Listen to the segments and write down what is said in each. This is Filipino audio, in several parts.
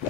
A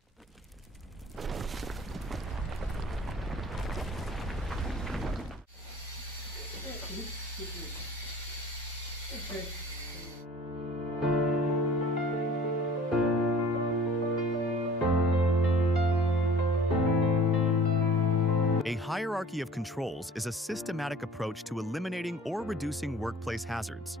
hierarchy of controls is a systematic approach to eliminating or reducing workplace hazards.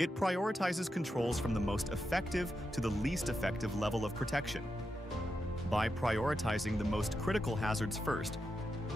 It prioritizes controls from the most effective to the least effective level of protection. By prioritizing the most critical hazards first,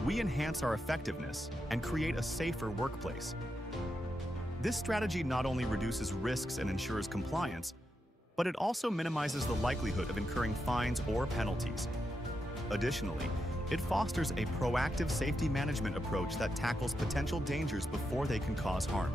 we enhance our effectiveness and create a safer workplace. This strategy not only reduces risks and ensures compliance, but it also minimizes the likelihood of incurring fines or penalties. Additionally, it fosters a proactive safety management approach that tackles potential dangers before they can cause harm.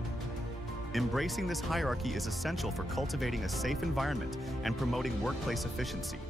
Embracing this hierarchy is essential for cultivating a safe environment and promoting workplace efficiency.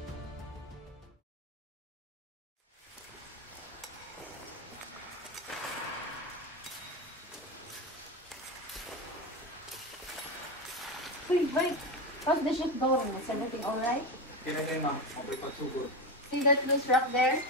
Wait. How's the shift going? Is everything alright? Okay, ma'am. Okay, pagsugod. See that loose rock there?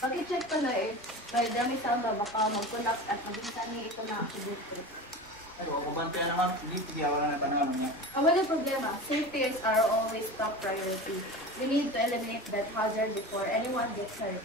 Pag-i-check ko na kaya dami sama baka mag-collapse at mabinsani ito na akibot ko. Ay, wag kumantiya naman. Sige, wala na panahon niya. Wala problema. Safety is our always top priority. We need to eliminate that hazard before anyone gets hurt.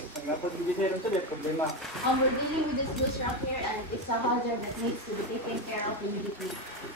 Ang dapat ibigay rin sa problema. We're dealing with this loose rock here and it's a hazard that needs to be taken care of immediately.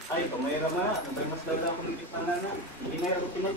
Ay, pamayra na. Nabay mas daw lang kung hindi pa na. Hindi na ako tunod.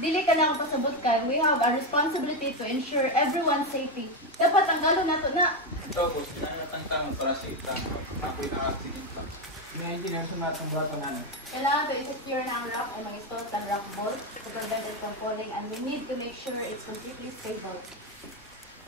Dili ka na pasabot ka. We have a responsibility to ensure everyone's safety. Dapat ang galo nato na. Ito, boss. Kinanatang-tangan para sa itang. Ako'y na-accident pa. Pina-engineer sa natang bata na. Kailangan to i-secure na ang rock ay mag-install ng rock bolt to prevent it from falling and we need to make sure it's completely stable.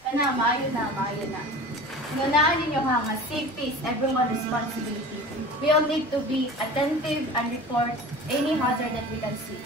Kana, maayo na. Ngunaan ninyo ha, nga safety is everyone's responsibility. We all need to be attentive and report any hazard that we can see.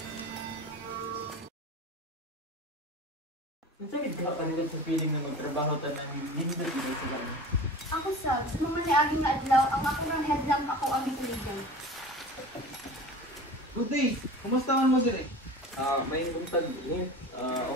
Nasakit ka kanila sa feeling na magtrabaho tayo ng limited dito sa kanya. Ako sa mga niaging na adlaw, ang ako ng headlamp ako ang ituligan. Good day! Kumusta man mo dire? May buntag din.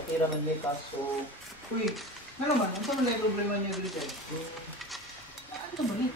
Okay raman may kaso. Uy, ano man? Ano man yung problema niya dito? Ano ba ni?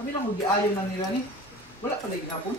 Kami lang mag-iayon na nila ni. Wala pala yung hapon.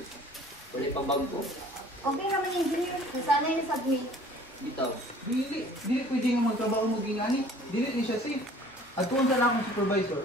Wala pang bago. Okay naman yung engineer. Nasanay na submit. Bitaw. Dili pwede nga magtrabaho mo ginani. Dili ni siya safe. At tuon sa lang akong supervisor.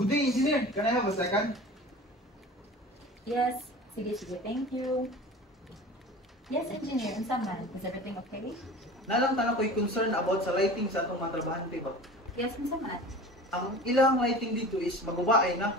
Good day, engineer. Can I have a second? Yes. Sige. Thank you. Yes, engineer. Unsa man? Is everything okay? Nalang tanong ko'y concern about sa lighting sa atong mga trabahante ba? Yes, unsa man? Ang ilang lighting dito is magubaay na.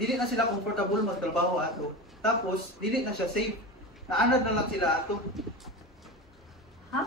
Dili na sila comfortable magtrabaho ato. Tapos, dili na siya safe. Naanad na lang sila ato. Ha?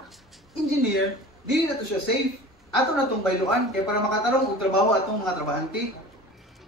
Engineer, dili na to siya safe. Ato na tong bayluan kaya para makatarong og trabaho atong mga trabahante.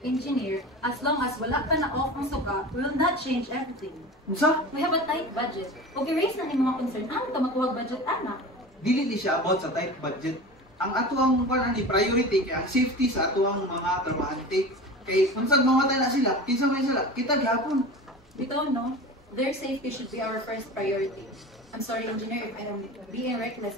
Engineer, as long as wala ka na off ang suga, will not change everything. Unsa? We have a tight budget. Kung i-raise na ni mga concern, ano ka makuha budget, anak? Dili ni siya about sa tight budget. Ang ato ang ni priority kay ang safety sa ato ang mga trabahante. Kay unsag mamatay na sila, kinsa may sila, kita gihapon. Bitaw, no? Their safety should be our first priority. I'm sorry, engineer, if I am being reckless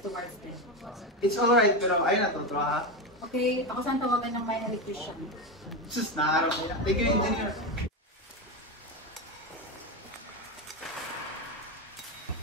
towards them. It's alright, pero ayun na to, ha? Okay, ako saan tawagan ng my electrician. Sus, naharap niya. Thank you, engineer.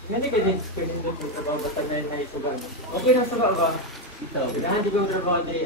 Gani ka din sa pwede mo sa trabaho basta na isugan. Okay lang sa ba? Ito. Kailangan di ba yung trabaho diri?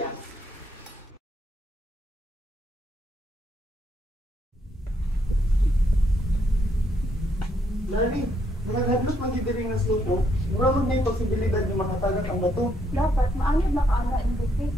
Lani, mga hadlok magidiring na slopo, mura mo may posibilidad na makatagat ang bato. Dapat maangid na kaana indicate.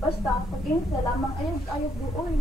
Basta, pag-init na lamang ayag buoy.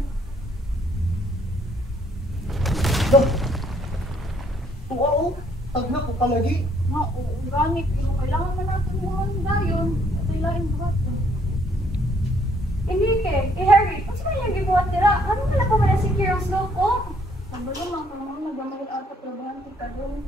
Dok! Oo, tagna ko palagi. Nga, organic. Pero kailangan man natin mga dayon. At ilain buhat. Enrique, Harry, kung saan yung gibuhat nila? Ano pala ko man secure ang slope ko? Pagbalong lang kung mga nagmamahal ato trabahan kita doon.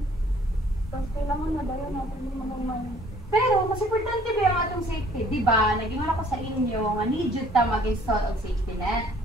Tapos kailangan na dayon natin yung mga man. Pero, mas importante ba yung atong safety? Di ba? Naging ako sa inyo nga need you ta mag-install og safety net.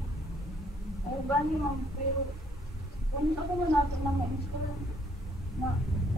Oo, gani ma'am. Pero Kung ako na natin lang na-install na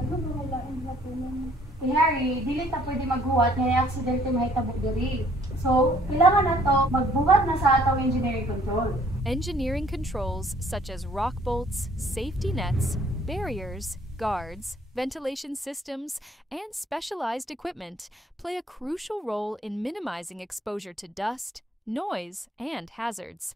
ano ba kailangan na po nung Harry, dili ta pwede magbuhat nga accident yung mahitabo diri. So, kailangan na to magbuhat na sa atong engineering control. Engineering controls such as rock bolts, safety nets, barriers, guards, ventilation systems, and specialized equipment play a crucial role in minimizing exposure to dust, noise, and hazards.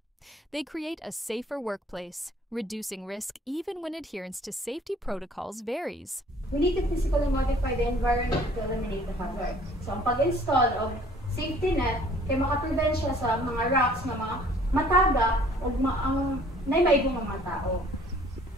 They create a safer workplace, reducing risk even when adherence to safety protocols varies. We need to physically modify the environment to eliminate the hazard. So, ang pag-install of safety net kay makaprevent siya sa mga rocks na mga mataga o ang naimaigong mga tao.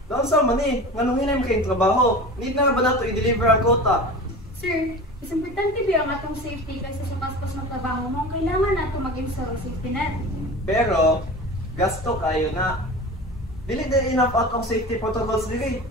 Doon sa man eh, nganong hinay mo kayong trabaho? Need na ba na ito i-deliver ang quota? Sir, mas importante ba ang atong safety kaysa sa paspas ng trabaho mo? Kailangan na ito mag-install ang safety net. Pero, gasto kayo na. Dili din enough atong safety protocols dili.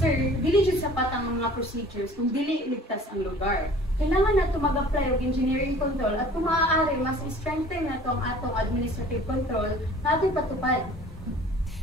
Sir, dili jud sapat ang mga procedures kung dili ligtas ang lugar. Kailangan na ito mag-apply og engineering control at kung maaari, mas strengthen na ito ang atong administrative control na ating patupad.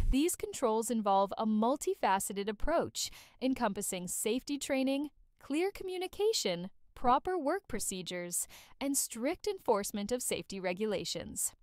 These controls involve a multifaceted approach, encompassing safety training, clear communication, proper work procedures, and strict enforcement of safety regulations.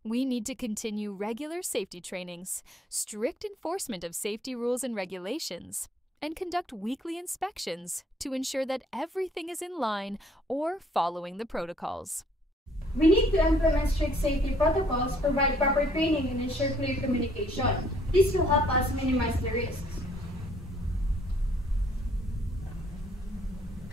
We need to continue regular safety trainings, strict enforcement of safety rules and regulations, and conduct weekly inspections to ensure that everything is in line or following the protocols. We need to implement strict safety protocols, provide proper training, and ensure clear communication. This will help us minimize the risks.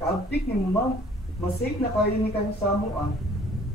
Kaabtik ni mo, ma'am. Mas-safe na kayo ni kayo sa mo, ah.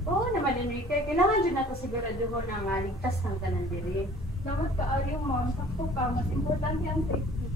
Oo naman, Enrique. Kailangan dyan nato siguraduhin na nga ligtas ng tanan diri. Dapat kaayo mo, sakto ka. Mas importante ang safety.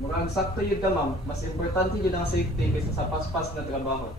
Murang sakto yun ka ma'am. Mas importante yun ang safety kaysa sa paspas na trabaho.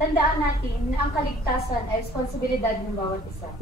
Tandaan natin na ang kaligtasan ay responsibilidad ng bawat isa.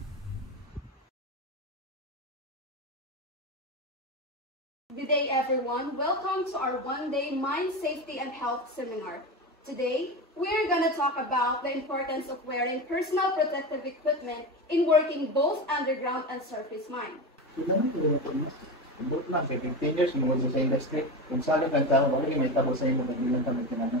Good day, everyone. Welcome to our one-day Mine Safety and Health Seminar. Today, we're going to talk about the importance of wearing personal protective equipment in working both underground and surface mine. Kailangan ko rin ito, mas. Ibot lang, 15 years, mungod sa industry. Kung saan ang tao, bakit may tabo sa iyo, magbilang kami kinanan.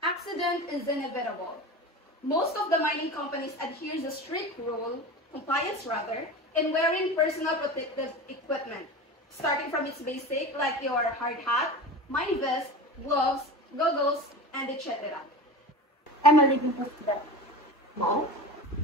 Accident is inevitable. Most of the mining companies adhere to strict compliance in wearing personal protective equipment, starting from its basic, like your hard hat, mine vest, gloves, goggles, and etc. I'm a living proof to that. Mom,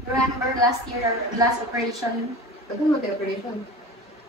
remember last year, last operation? Ano mo the operation?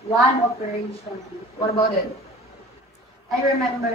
One operation. What about it? I remember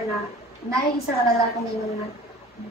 na isa ka lalaki na yung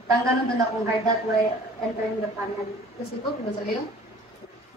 tanggalon doon akong hard hat while entering the panel. Kasi ito, pinasaliyo?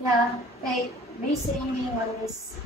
Yeah, kay basic yung one is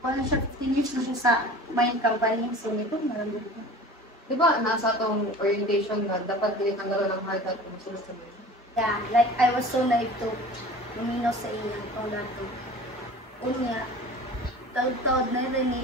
wala siya 15 years na siya sa mine company. So, nito, maraming ito. Di ba, nasa itong orientation na dapat tinitanggalan ng hard hat kung gusto mo. Yeah, like I was so naive to lumino sa inyo kung nato. Unya, taod-taod na rin ni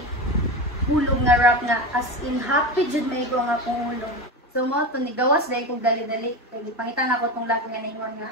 hulog nga rap na as in happy jud may ko nga kong hulog. So mo to ni gawas dahil kong dali-dali. Kaya pangitan ako tong laki nga ningon nga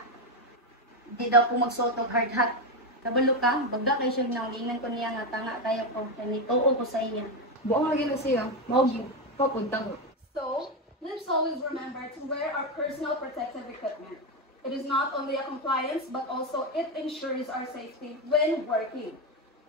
di daw ko magsuot og hard hat. Kabalo ka, bagda kay siya nang gingan ko niya nga tanga kayo ko. Kani tuo ko sa iya. Buong lagi na siya. Mawag yun. Papuntang. So, let's always remember to wear our personal protective equipment. It is not only a compliance, but also it ensures our safety when working.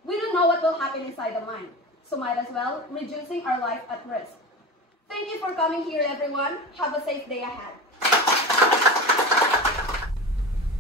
We don't know what will happen inside the mine, so might as well reducing our life at risk. Thank you for coming here, everyone. Have a safe day ahead.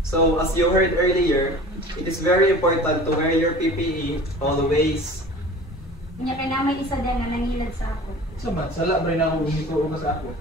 So, as you heard earlier, it is very important to wear your PPE always. Unya kay na may isa din nga nangilad sa ako. So man, sala ba rin ako bumito o sa ako?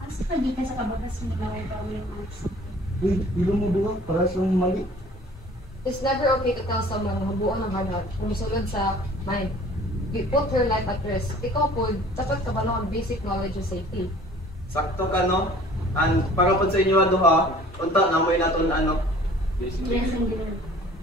Asa pa di ka sa kabagas mo na may pawin ang Uy, ilo mo buwag, para sa mali. It's never okay to tell someone na mabuo ng hard hat kung sulod sa mind. We put her life at risk. Ikaw po, dapat ka ba ng basic knowledge of safety? Sakto ka, no? And para po sa inyo duha, unta na mo naton ano? Yes, engineer.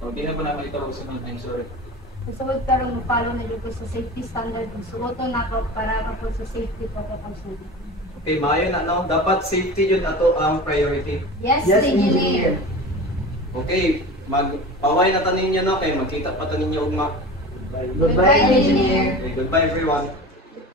O, di na po naman ito sunod. I'm sorry. Susunod ka rin mag-follow na dito sa safety standard. Suoto na ako para ako sa safety protocols na dito. Okay, maayo na, no? Dapat safety yun ato ang priority. Yes, Yes, engineer. Okay, Magpaway na tanin niyo no kay magkita pa tanin niyo ugma. Goodbye, engineer. Okay, goodbye everyone.